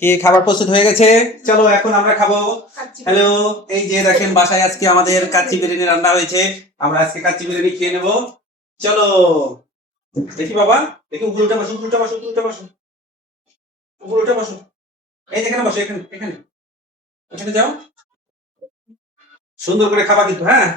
কি খাবার প্রস্তুত হয়ে গেছে? চলো এখন আমরা খাবো। হ্যালো, এই যে দেখেন বাসায় আজকে আমাদের কাচ্চি বিরিয়ানি রান্না হয়েছে। আমরা আজকে কাচ্চি বিরিয়ানি খেয়ে নেবো। চলো দেখি বাবা, দেখি উপরে উঠে বসো, উপরে উঠে বসো, উপরে উঠে বসো, উপরে উঠে বসো। এই যেখানে বসো, এখানে এখানে এখানে যাও। সুন্দর করে খাবা কিন্তু, হ্যাঁ?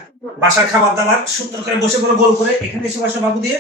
বাসার খাবার দাবার সুন্দর করে বসে পড়ো গোল করে, এখানে এসে বসো বাবু দিয়ে।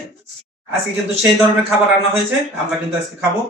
আজকে কিন্তু সেই ধরনের খাবার রান্না হয়েছে, আমরা কিন্তু আজকে খাবো।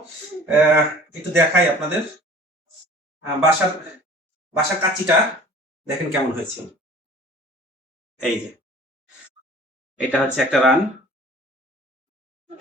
একটু দেখাই আপনাদের। বাসার বাসার কাচ্চিটা দেখেন কেমন হয়েছে। এই যে এটা হচ্ছে একটা রান।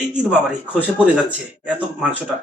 এই কি বাবারে, খসে পড়ে যাচ্ছে এত মাংসটা।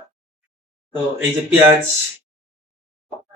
তো এই যে পেঁয়াজ,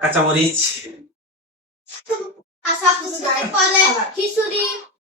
কাঁচামরিচ,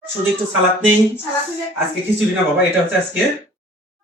শুধু একটু সালাদ নেই। আজকে খিচুড়ি না বাবা, এটা হচ্ছে আজকে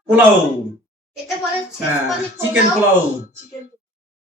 পোলাও। হ্যাঁ, চিকেন পোলাও।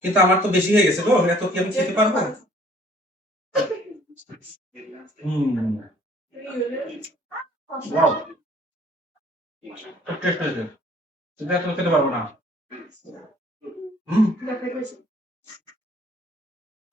কিন্তু আমার তো বেশি হয়ে গেছে গো, এত কি আমি খেতে পারবো? ওয়াও, খুব টেস্ট হয়েছে। সেটা তো খেতে পারবো না।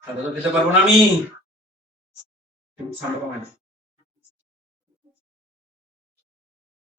সেটা তো খেতে পারবো না আমি।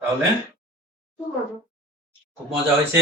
তাহলে খুব মজা হয়েছে।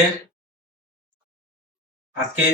আজকে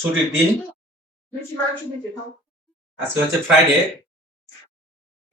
ছুটির দিন, আজকে হচ্ছে ফ্রাইডে।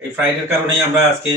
এই ফ্রাইডের কারণেই আমরা আজকে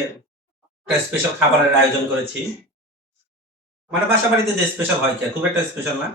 একটা স্পেশাল খাবারের আয়োজন করেছি। মানে বাসা বাড়িতে যে স্পেশাল হয়, কি খুব একটা স্পেশাল না।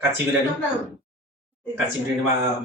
কাচ্চি বিরিয়ানি, কাচ্চি বিরিয়ানি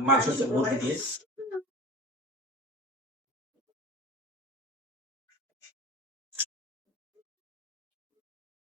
মাংস হচ্ছে মুরগি দিয়ে।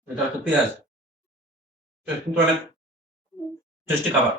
এটা হচ্ছে পেঁয়াজ, কিন্তু অনেক টেস্টি খাবার।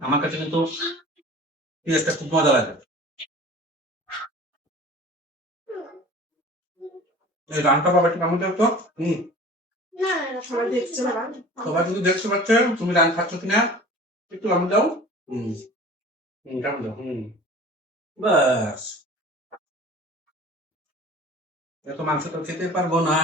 আমার কাছে কিন্তু পেঁয়াজটা খুব মজা লাগে। এই রানটা পাবে একটু কেমন দেখতো। সবাই কিন্তু দেখতে পাচ্ছে তুমি রান খাচ্ছ কিনা, একটু কেমন দাও। কেমন দাও। বাস, এত মাংস তো খেতে পারবো না।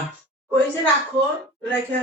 ওই যে রাখো, রেখে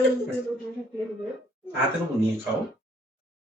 হাতের উপর নিয়ে খাও।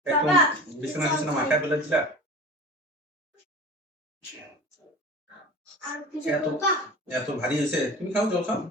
একদম বিছানা বিছানা মাথায় ফেলে দিলা। এত এত ভারী হয়েছে, তুমি খাও, জল খাও।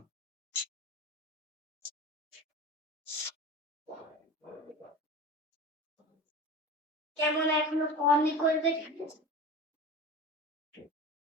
কেমন এখনো কমই করে দেখে।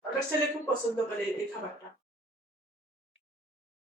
ওটা ছেলে খুব পছন্দ করে এই খাবারটা।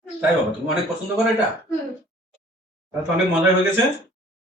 তাই বাবা, তুমি অনেক পছন্দ করো এটা? তাহলে তো অনেক মজা হয়ে গেছে।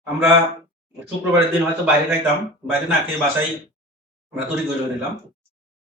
আমরা শুক্রবারের দিন হয়তো বাইরে খাইতাম, বাইরে না খেয়ে বাসায় আমরা তৈরি করে নিলাম।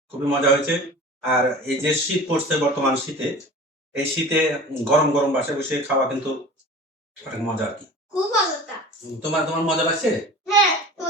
খুবই মজা হয়েছে। আর এই যে শীত পড়ছে বর্তমান শীতে, এই শীতে গরম গরম বাসায় বসে খাওয়া কিন্তু অনেক মজা আর কি। খুব মজাটা। তোমার তোমার মজা লাগছে? হ্যাঁ, তো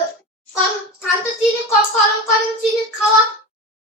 কম ঠান্ডা চিনি কম গরম গরম চিনি খাওয়া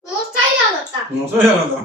মজাই আলাদা। মজাই আলাদা।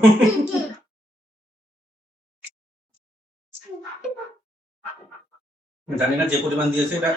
জানি না যে পরিমাণ দিয়েছে এটা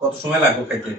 কত সময় লাগবে খাইতে।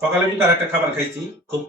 সকালে কিন্তু আর একটা খাবার খাইছি, খুব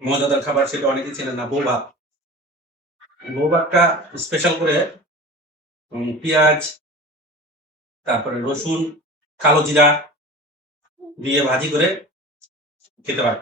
মজাদার খাবার, সেটা অনেকেই চেনে না, বউ ভাত। বউ ভাতটা স্পেশাল করে পেঁয়াজ, তারপরে রসুন, কালো জিরা দিয়ে ভাজি করে খেতে হয়।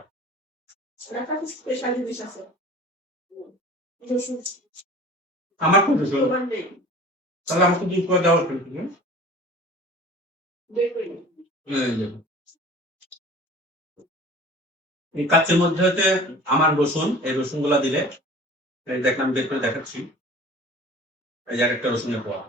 একটা স্পেশাল জিনিস আছে। আমার খুব রসুন, তাহলে আমাকে দুধ করে দেওয়া হতো। এই কাচ্চের মধ্যে হচ্ছে আমার রসুন, এই রসুন গুলা দিলে, এই দেখলাম বের করে দেখাচ্ছি। এই যে একটা রসুনের পোয়া,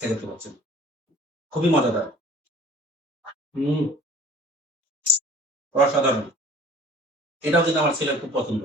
এই দেখতে পাচ্ছেন, খুবই মজাদার। অসাধারণ। এটাও কিন্তু আমার ছেলের খুব পছন্দ।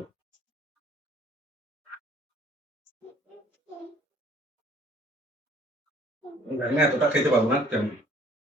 জানি না এতটা খেতে পারবো না কেমন,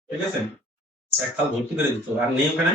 ঠিক আছে? এক থাল ভর্তি করে দিত, আর নেই ওখানে,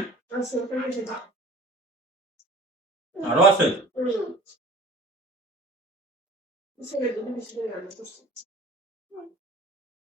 আরো আছে।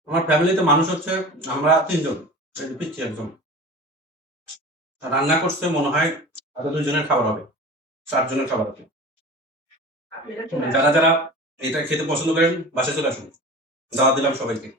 আমার ফ্যামিলিতে মানুষ হচ্ছে আমরা 3 জন, পিচ্ছি একজন। রান্না করছে মনে হয় আরো 2 জনের খাবার হবে, 4 জনের খাবার হবে। যারা যারা এটা খেতে পছন্দ করেন বাসায় চলে আসুন, দাওয়াত দিলাম সবাইকে।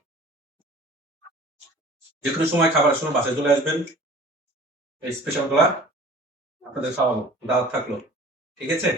যে কোনো সময় খাবারের সময় বাসায় চলে আসবেন, এই স্পেশাল গুলা আপনাদের খাওয়াবো, দাওয়াত থাকলো। ঠিক আছে?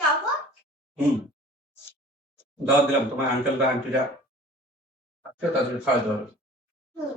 তারপর হুম, দাওয়াত দিলাম, তোমার আঙ্কেলরা আন্টিরা আছে, তাদের খাওয়াতে হবে। হুম,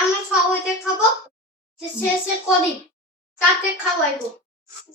আমি সবাইকে খাবো, যে সে করি তাকে খাওয়াইবো,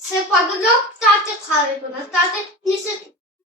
সে পদলোক তাকে খাওয়াইবো না, তাকে নিচে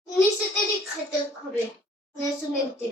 নিচে থেকে খেতে হবে, নিচে নিতে।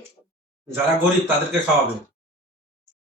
যারা গরিব তাদেরকে খাওয়াবে,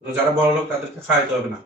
যারা বড় লোক তাদেরকে খাওয়াইতে হবে না,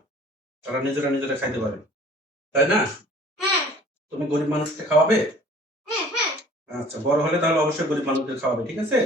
তারা নিজেরা নিজেরা খাইতে পারে, তাই না? হ্যাঁ তুমি গরিব মানুষকে খাওয়াবে? হ্যাঁ হ্যাঁ, আচ্ছা, বড় হলে তাহলে অবশ্যই গরিব মানুষদের খাওয়াবে, ঠিক আছে?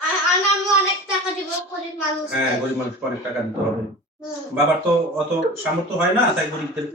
আর আমি অনেক টাকা দিব গরিব মানুষকে। হ্যাঁ, গরিব মানুষকে অনেক টাকা দিতে হবে। হুম। বাবার তো অত সামর্থ্য হয় না, তাই গরিবদের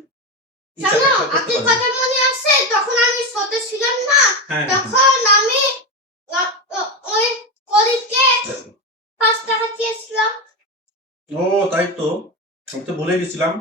ইচ্ছা জানো, থাকলে করতে আপনার পারে। কথা মনে আছে তখন আমি ছোট ছিলাম না, হ্যাঁ, তখন আমি ওই গরিবকে 5 টাকা দিয়েছিলাম। ও তাই তো, আমি তো ভুলে গেছিলাম।